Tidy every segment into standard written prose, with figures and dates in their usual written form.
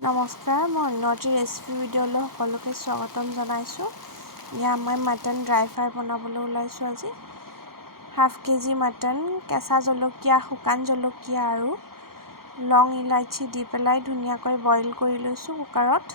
নমস্কাৰ, মই অন্য ৰেচিপি ভিডিঅ'লৈ সকলোকে স্বাগতম জনাইছোঁ। মই মাটন ড্ৰাই ফ্ৰাই বনাবলৈ ওলাইছোঁ আজি। হাফ কেজি মাটন, কেঁচা জলকীয়া, শুকান জলকীয়া আৰু লং ইলাইচি দি পেলাই ধুনীয়াকৈ বইল কৰি লৈছোঁ কুকাৰত।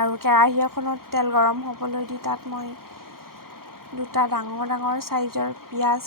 আৰু কেৰাহী এখনত তেল গৰম হ'বলৈ দি তাত মই দুটা ডাঙৰ চাইজৰ পিঁয়াজ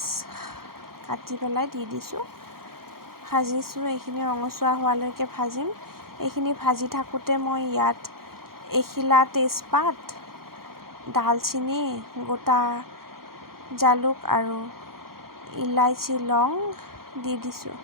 কাটি পেলাই দি দিছোঁ। ভাজিছোঁ, এইখিনি ৰঙচুৱা হোৱালৈকে ভাজিম। এইখিনি ভাজি থাকোঁতে মই ইয়াত এখিলা তেজপাত, দালচিনি, গোটা জালুক আৰু ইলাইচি লং দি দিছোঁ।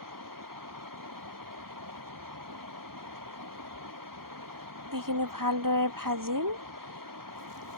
এইখিনি ভালদৰে ভাজিম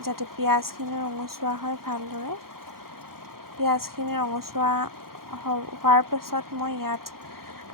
যাতে পিঁয়াজখিনি ৰঙচুৱা হয় ভালদৰে। পিঁয়াজখিনি ৰঙচুৱা হোৱাৰ পাছত মই ইয়াত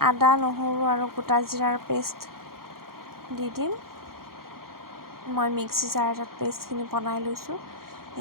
আদা, নহৰু আৰু গোটা জিৰাৰ পেষ্ট দি দিম। মই মিক্সি জাৰ এটাত পেষ্টখিনি বনাই লৈছোঁ।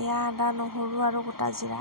এয়া আদা, নহৰু আৰু গোটা জিৰা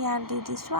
ইয়াত দি দিছোঁ।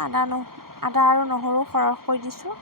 আদা আৰু নহৰু সৰহকৈ দিছোঁ।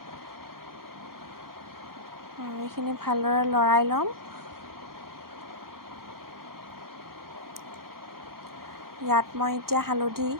এইখিনি ভালদৰে লৰাই ল'ম। ইয়াত মই এতিয়া হালধি,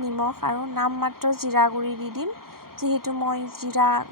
নিমখ আৰু নামমাত্ৰ জিৰা গুড়ি দি দিম, যিহেতু মই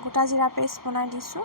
গোটা জিৰা পেষ্ট বনাই দিছোঁ।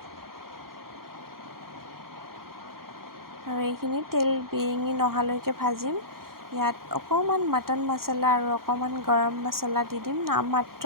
আৰু এইখিনি তেল বিৰিঙি নহালৈকে ভাজিম। ইয়াত অকণমান মাটন মছলা আৰু অকণমান গৰম মছলা দি দিম নামমাত্ৰ।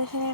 এইখিনি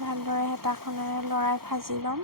ভালদৰে হেতাখনেৰে লৰাই ভাজি ল'ম।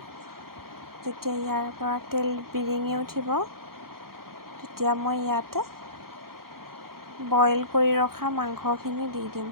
যেতিয়া ইয়াৰ পৰা তেল বিৰিঙি উঠিব, তেতিয়া মই ইয়াতে বইল কৰি ৰখা মাংসখিনি দি দিম।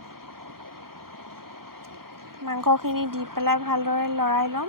মাংসখিনি দি পেলাই ভালদৰে লৰাই ল'ম।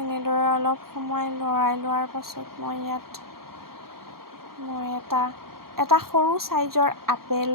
এনেদৰে অলপ সময় লৰাই লোৱাৰ পাছত মই ইয়াত এটা সৰু চাইজৰ আপেল,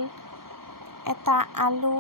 এটা আলু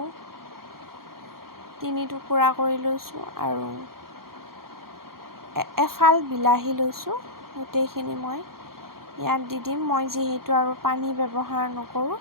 3 টুকুৰা কৰি লৈছোঁ আৰু এফাল বিলাহী লৈছোঁ। গোটেইখিনি মই ইয়াত দি দিম। মই যিহেতু আৰু পানী ব্যৱহাৰ নকৰোঁ,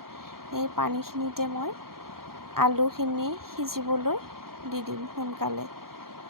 এই পানীখিনিতে মই আলুখিনি সিজিবলৈ দি দিম সোনকালে।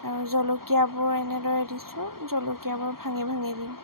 আৰু জলকীয়াবোৰ এনেদৰে দিছোঁ, জলকীয়াবোৰ ভাঙি দিম।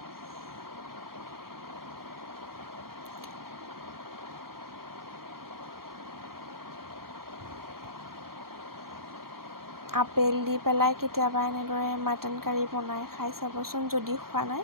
আপেল দি পেলাই কেতিয়াবা এনেদৰে মাটন কাৰী বনাই খাই চাবচোন যদি খোৱা নাই।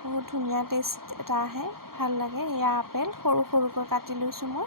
বহুত ধুনীয়া টেষ্ট এটা আহে, ভাল লাগে। এয়া আপেল সৰুকৈ কাটি লৈছোঁ মই,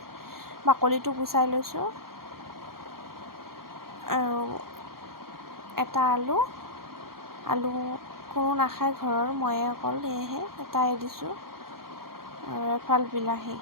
বাকলিটো গুচাই লৈছোঁ। আৰু এটা আলু কোনো নাখায় ঘৰৰ, ময়ে অকল, সেয়েহে এটাই দিছোঁ। আৰু এফাল বিলাহী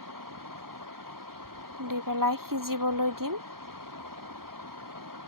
দি পেলাই সিজিবলৈ দিম।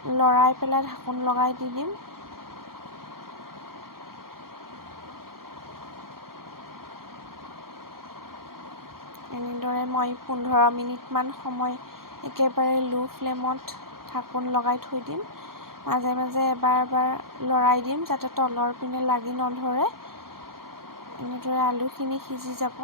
লৰাই পেলাই ঢাকোন লগাই দি দিম। এনেদৰে মই 15 মিনিটমান সময় একেবাৰে লো ফ্লেমত ঢাকোন লগাই থৈ দিম। মাজে মাজে এবাৰ লৰাই দিম যাতে তলৰ পিনে লাগি নধৰে। এনেদৰে আলুখিনি সিজি যাব।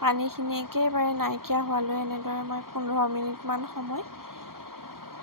পানীখিনি একেবাৰে নাইকিয়া হোৱালৈ এনেদৰে মই 15 মিনিটমান সময়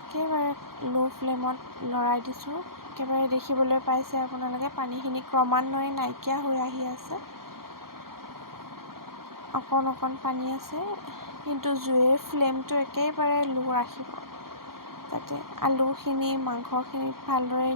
একেবাৰে লো ফ্লেমত লৰাই দিছোঁ। একেবাৰে দেখিবলৈ পাইছে আপোনালোকে পানীখিনি ক্ৰমান্বয়ে নাইকিয়া হৈ আহি আছে। অকণ পানী আছে, কিন্তু জুইৰ ফ্লেমটো একেবাৰে লো ৰাখিব, যাতে আলুখিনি মাংসখিনিত ভালদৰে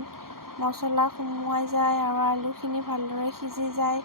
মছলা সুমুৱাই যায় আৰু আলুখিনি ভালদৰে সিজি যায়।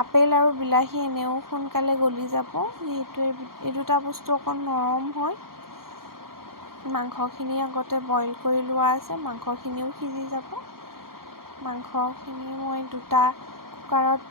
আপেল আৰু বিলাহী এনেও সোনকালে গলি যাব, যিহেতু এই দুটা বস্তু অকণ নৰম হয়। মাংসখিনি আগতে বইল কৰি লোৱা আছে, মাংসখিনিও সিজি যাব। মাংসখিনি মই কুকাৰত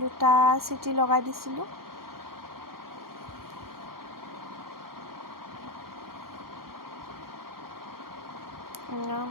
2টা চিটি লগাই দিছিলোঁ।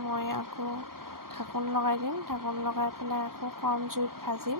মই আকৌ ঢাকোন লগাই দিম। ঢাকোন লগাই পেলাই আকৌ কম জুইত ভাজিম।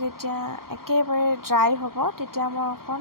যেতিয়া একেবাৰে ড্ৰাই হ'ব, তেতিয়া মই অকণ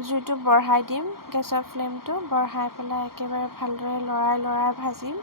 জুইটো বঢ়াই দিম, গেছৰ ফ্লেমটো বঢ়াই পেলাই একেবাৰে ভালদৰে লৰাই ভাজিম।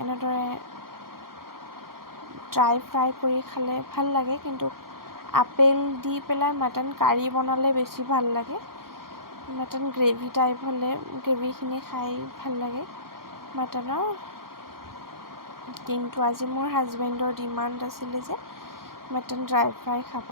এনেদৰে ড্ৰাই ফ্ৰাই কৰি খালে ভাল লাগে, কিন্তু আপেল দি পেলাই মাটন কাৰী বনালে বেছি ভাল লাগে। মাটন গ্ৰেভি টাইপ হ'লে গ্ৰেভিখিনি খাই ভাল লাগে মাটনৰ। কিন্তু আজি মোৰ হাজবেণ্ডৰ ডিমাণ্ড আছিলে যে মাটন ড্ৰাই ফ্ৰাই খাব,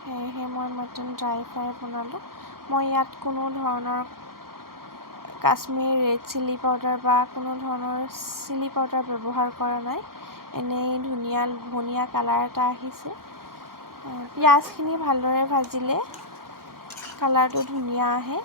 সেয়েহে মই মাটন ড্ৰাই ফ্ৰাই বনালোঁ। মই ইয়াত কোনো ধৰণৰ কাশ্মীৰ ৰেড চিলি পাউডাৰ বা কোনো ধৰণৰ চিলি পাউডাৰ ব্যৱহাৰ কৰা নাই। এনেই ধুনীয়া কালাৰ এটা আহিছে। পিঁয়াজখিনি ভালদৰে ভাজিলে কালাৰটো ধুনীয়া আহে।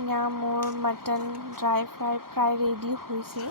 এয়া মোৰ মাটন ড্ৰাই ফ্ৰাই প্ৰায় ৰেডি হৈছে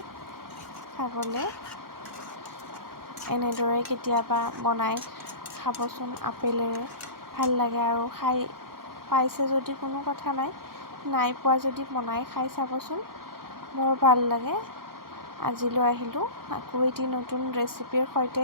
খাবলৈ। এনেদৰে কেতিয়াবা বনাই খাবচোন আপেলেৰে, ভাল লাগে। আৰু খাই পাইছে যদি কোনো কথা নাই পোৱা যদি বনাই খাই চাবচোন, বৰ ভাল লাগে। আজিলৈ আহিলোঁ, আকৌ এটি নতুন ৰেচিপিৰ সৈতে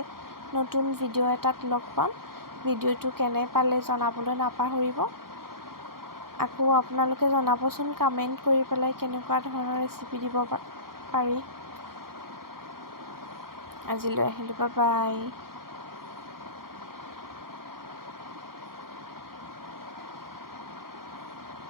নতুন ভিডিঅ' এটাত লগ পাম। ভিডিঅ'টো কেনে পালে জনাবলৈ নাপাহৰিব। আকৌ আপোনালোকে জনাবচোন কমেণ্ট কৰি পেলাই কেনেকুৱা ধৰণৰ ৰেচিপি দিব পাৰি। আজিলৈ আহিলোঁ, বাই।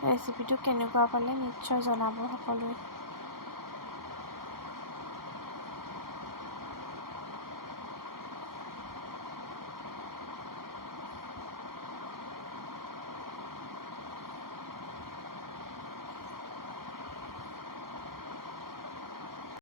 ৰেচিপিটো কেনেকুৱা পালে নিশ্চয় জনাব সকলোৱে।